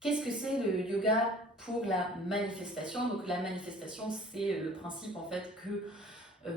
Qu'est-ce que c'est le yoga pour la manifestation? Donc la manifestation, c'est le principe en fait que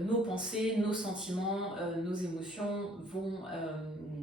nos pensées, nos sentiments, nos émotions vont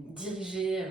diriger,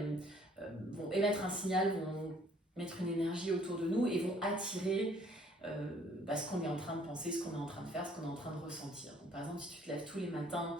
vont émettre un signal, vont mettre une énergie autour de nous et vont attirer ce qu'on est en train de penser, ce qu'on est en train de faire, ce qu'on est en train de ressentir. Donc, par exemple, si tu te lèves tous les matins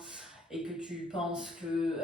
et que tu penses que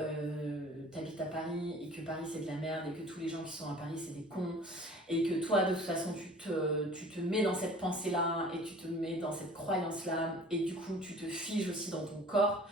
tu habites à Paris et que Paris c'est de la merde et que tous les gens qui sont à Paris c'est des cons et que toi de toute façon tu te mets dans cette pensée là et tu te mets dans cette croyance là et du coup tu te figes aussi dans ton corps,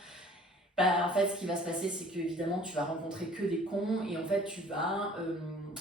bah, en fait ce qui va se passer c'est que évidemment tu vas rencontrer que des cons et en fait tu vas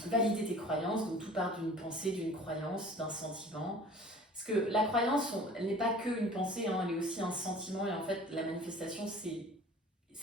valider tes croyances. Donc tout part d'une pensée, d'une croyance, d'un sentiment. Parce que la croyance, elle n'est pas que une pensée, hein, elle est aussi un sentiment. Et en fait, la manifestation, c'est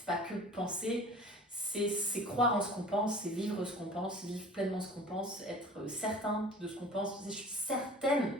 pas que penser, c'est croire en ce qu'on pense, c'est vivre ce qu'on pense, vivre pleinement ce qu'on pense, être certain de ce qu'on pense. Je suis certaine,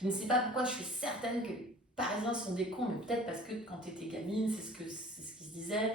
je ne sais pas pourquoi je suis certaine que les Parisiens sont des cons, mais peut-être parce que quand tu étais gamine, c'est ce qui se disait.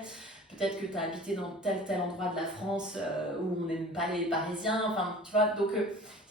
Peut-être que tu as habité dans tel endroit de la France où on n'aime pas les Parisiens, enfin, tu vois. Donc,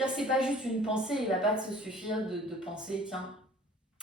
c'est pas juste une pensée, il va pas se suffire de penser, tiens,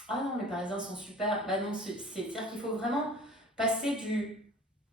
ah non, les Parisiens sont super. Bah non, c'est-à-dire qu'il faut vraiment passer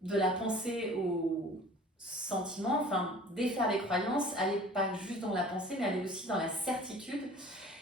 de la pensée au sentiment, enfin défaire les croyances, aller pas juste dans la pensée, mais aller aussi dans la certitude.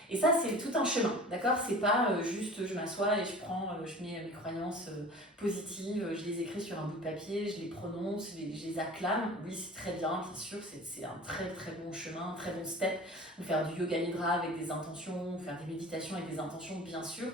Et ça, c'est tout un chemin, d'accord? C'est pas juste je m'assois et je mets mes croyances positives, je les écris sur un bout de papier, je les prononce, je les acclame. Oui, c'est très bien sûr, c'est un très très bon chemin, un très bon step. Faire du yoga nidra avec des intentions, faire des méditations avec des intentions, bien sûr.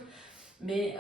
Mais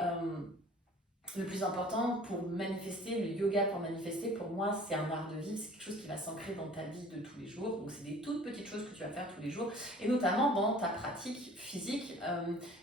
le plus important pour manifester, le yoga pour manifester, pour moi, c'est un art de vivre, c'est quelque chose qui va s'ancrer dans ta vie de tous les jours. Donc, c'est des toutes petites choses que tu vas faire tous les jours, et notamment dans ta pratique physique.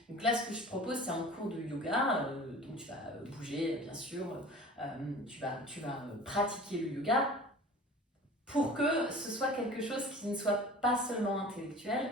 Donc là, ce que je propose, c'est un cours de yoga. Donc, tu vas bouger, bien sûr, tu vas pratiquer le yoga pour que ce soit quelque chose qui ne soit pas seulement intellectuel,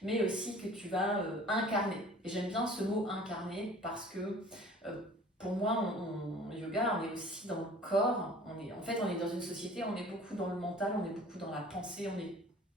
mais aussi que tu vas incarner. Et j'aime bien ce mot incarner parce que pour moi, en yoga, on est aussi dans le corps. On est dans une société, on est beaucoup dans le mental, on est beaucoup dans la pensée,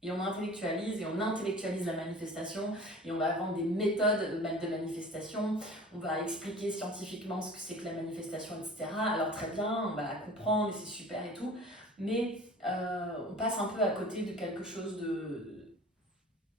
et on intellectualise la manifestation, et on va vendre des méthodes de manifestation, on va expliquer scientifiquement ce que c'est que la manifestation, etc. Alors très bien, on va la comprendre, et c'est super et tout, mais on passe un peu à côté de quelque chose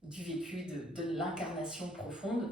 du vécu, de l'incarnation profonde.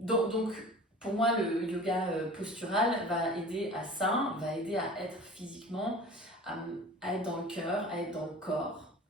Donc, pour moi, le yoga postural va aider à ça, va aider à être physiquement, à être dans le cœur, à être dans le corps,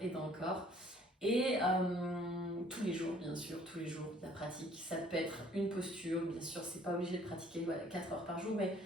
et dans le corps. Et tous les jours, bien sûr, tous les jours, la pratique. Ça peut être une posture, bien sûr, c'est pas obligé de pratiquer 4 heures par jour, mais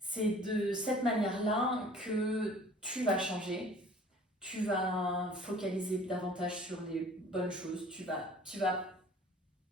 c'est de cette manière-là que tu vas changer, tu vas focaliser davantage sur les bonnes choses, tu vas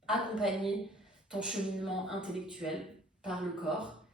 accompagner ton cheminement intellectuel par le corps,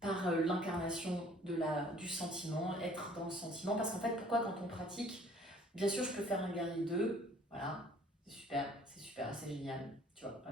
par l'incarnation du sentiment, être dans le sentiment. Parce qu'en fait, pourquoi quand on pratique, bien sûr, je peux faire un guerrier 2, voilà, c'est super, c'est génial, tu vois,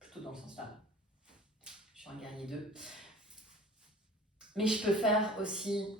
plutôt dans le sens là, je suis un guerrier 2. Mais je peux faire aussi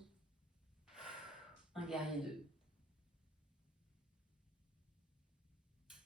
un guerrier 2.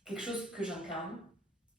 Quelque chose que j'incarne,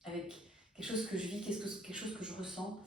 avec quelque chose que je vis, quelque chose que je ressens,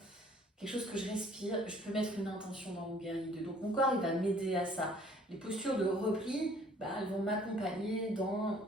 quelque chose que je respire. Je peux mettre une intention dans mon guerrier 2. Donc mon corps, il va m'aider à ça. Les postures de repli, elles vont m'accompagner dans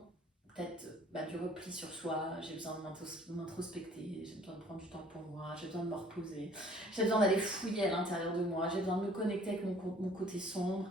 peut-être du repli sur soi. J'ai besoin de m'introspecter, j'ai besoin de prendre du temps pour moi, j'ai besoin de me reposer, j'ai besoin d'aller fouiller à l'intérieur de moi, j'ai besoin de me connecter avec mon côté sombre.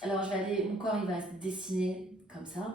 Alors mon corps, il va se dessiner comme ça.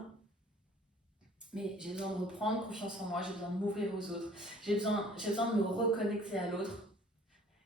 Mais j'ai besoin de reprendre confiance en moi, j'ai besoin de m'ouvrir aux autres, j'ai besoin de me reconnecter à l'autre.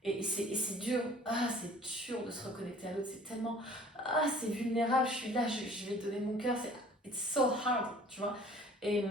Et c'est dur, c'est dur de se reconnecter à l'autre, c'est tellement, c'est vulnérable, je suis là, je vais te donner mon cœur, it's so hard, tu vois. Et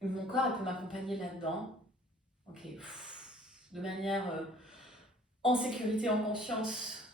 mon corps, il peut m'accompagner là-dedans, ok, de manière en sécurité, en confiance,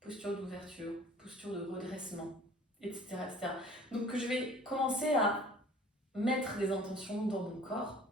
posture d'ouverture, posture de redressement, etc., etc. Donc je vais commencer à mettre des intentions dans mon corps,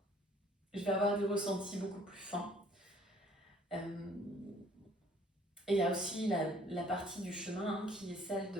je vais avoir des ressentis beaucoup plus fins. Et il y a aussi la partie du chemin qui est celle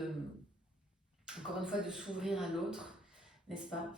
encore une fois, de s'ouvrir à l'autre, n'est-ce pas?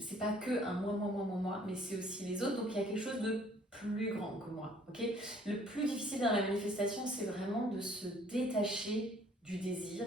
C'est pas que un moi, mais c'est aussi les autres. Donc il y a quelque chose de plus grand que moi. Ok. Le plus difficile dans la manifestation, c'est vraiment de se détacher du désir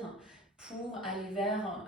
pour aller vers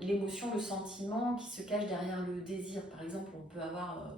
l'émotion, le sentiment qui se cache derrière le désir. Par exemple, on peut avoir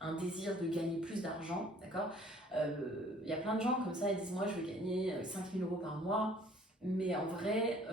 un désir de gagner plus d'argent, d'accord? Il y a plein de gens comme ça, ils disent moi je veux gagner 5 000 € par mois, mais en vrai,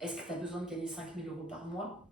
est-ce que tu as besoin de gagner 5 000 € par mois?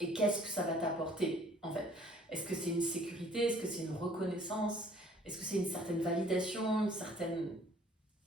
Et qu'est-ce que ça va t'apporter en fait? Est-ce que c'est une sécurité? Est-ce que c'est une reconnaissance? Est-ce que c'est une certaine validation, une certaine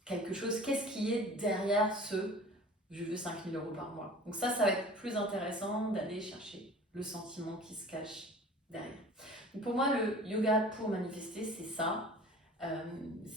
quelque chose? Qu'est-ce qui est derrière ce je veux 5 000 € par mois? Donc ça va être plus intéressant d'aller chercher le sentiment qui se cache derrière. Donc pour moi, le yoga pour manifester, c'est ça.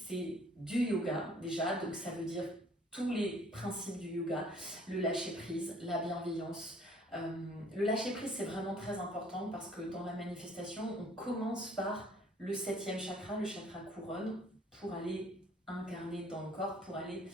C'est du yoga déjà, donc ça veut dire tous les principes du yoga, le lâcher prise, la bienveillance. Le lâcher prise, c'est vraiment très important parce que dans la manifestation, on commence par le 7e chakra, le chakra couronne, pour aller incarner dans le corps, pour aller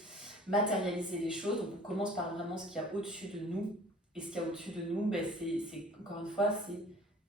matérialiser les choses. Donc on commence par vraiment ce qu'il y a au-dessus de nous. Et ce qu'il y a au-dessus de nous, ben c'est encore une fois,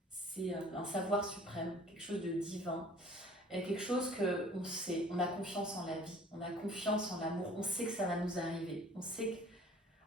c'est un savoir suprême, quelque chose de divin. Et quelque chose qu'on sait, on a confiance en la vie, on a confiance en l'amour, on sait que ça va nous arriver, on sait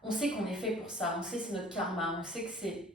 qu'on est fait pour ça, on sait que c'est notre karma, on sait que c'est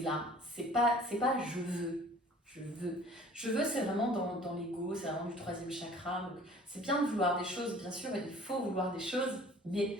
là, c'est pas je veux, je veux c'est vraiment dans l'ego, c'est vraiment du 3e chakra, donc c'est bien de vouloir des choses, bien sûr, il faut vouloir des choses, mais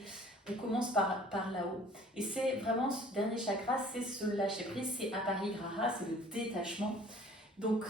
on commence par là-haut. Et c'est vraiment ce dernier chakra, c'est ce lâcher prise, c'est aparigraha, c'est le détachement. Donc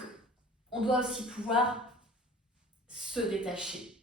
on doit aussi pouvoir se détacher.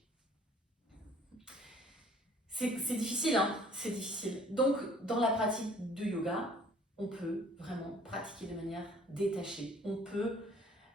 C'est difficile, hein, c'est difficile. Donc, dans la pratique du yoga, on peut vraiment pratiquer de manière détachée. On peut,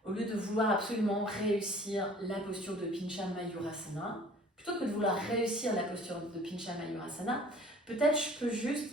au lieu de vouloir absolument réussir la posture de Pincha Mayurasana, plutôt que de vouloir réussir la posture de Pincha Mayurasana, peut-être je peux juste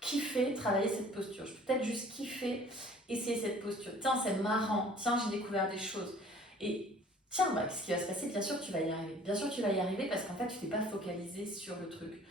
kiffer travailler cette posture. Je peux peut-être juste kiffer essayer cette posture. Tiens, c'est marrant. Tiens, j'ai découvert des choses. Et tiens, bah, ce qui va se passer, bien sûr, tu vas y arriver. Bien sûr, tu vas y arriver parce qu'en fait, tu t'es pas focalisé sur le truc.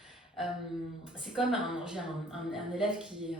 C'est comme j'ai un élève qui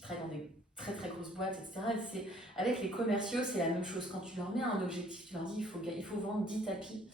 travaille dans des très très grosses boîtes, etc. Et avec les commerciaux, c'est la même chose. Quand tu leur mets un objectif, tu leur dis il faut vendre 10 tapis.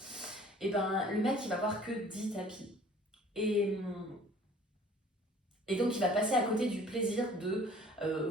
Et ben, le mec, il va voir que 10 tapis. Et donc, il va passer à côté du plaisir de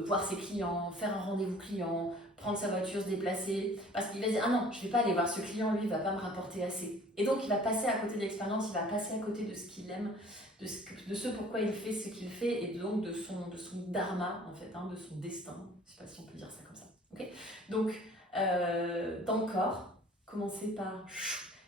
voir ses clients, faire un rendez-vous client, prendre sa voiture, se déplacer. Parce qu'il va dire, ah non, je ne vais pas aller voir ce client, lui, il ne va pas me rapporter assez. Et donc, il va passer à côté de l'expérience, il va passer à côté de ce qu'il aime, de ce pourquoi il fait ce qu'il fait, et donc de son dharma, en fait, hein, de son destin. Je ne sais pas si on peut dire ça comme ça. Okay, donc, dans le corps, commencez par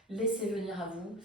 laisser venir à vous.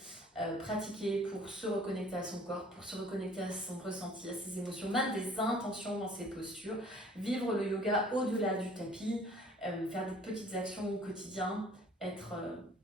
Pratiquer pour se reconnecter à son corps, pour se reconnecter à son ressenti, à ses émotions, mettre des intentions dans ses postures, vivre le yoga au-delà du tapis, faire des petites actions au quotidien,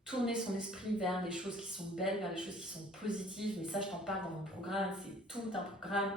tourner son esprit vers les choses qui sont belles, vers les choses qui sont positives. Mais ça, je t'en parle dans mon programme, c'est tout un programme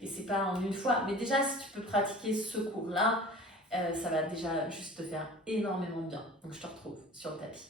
et c'est pas en une fois. Mais déjà, si tu peux pratiquer ce cours-là, ça va déjà juste te faire énormément de bien. Donc je te retrouve sur le tapis.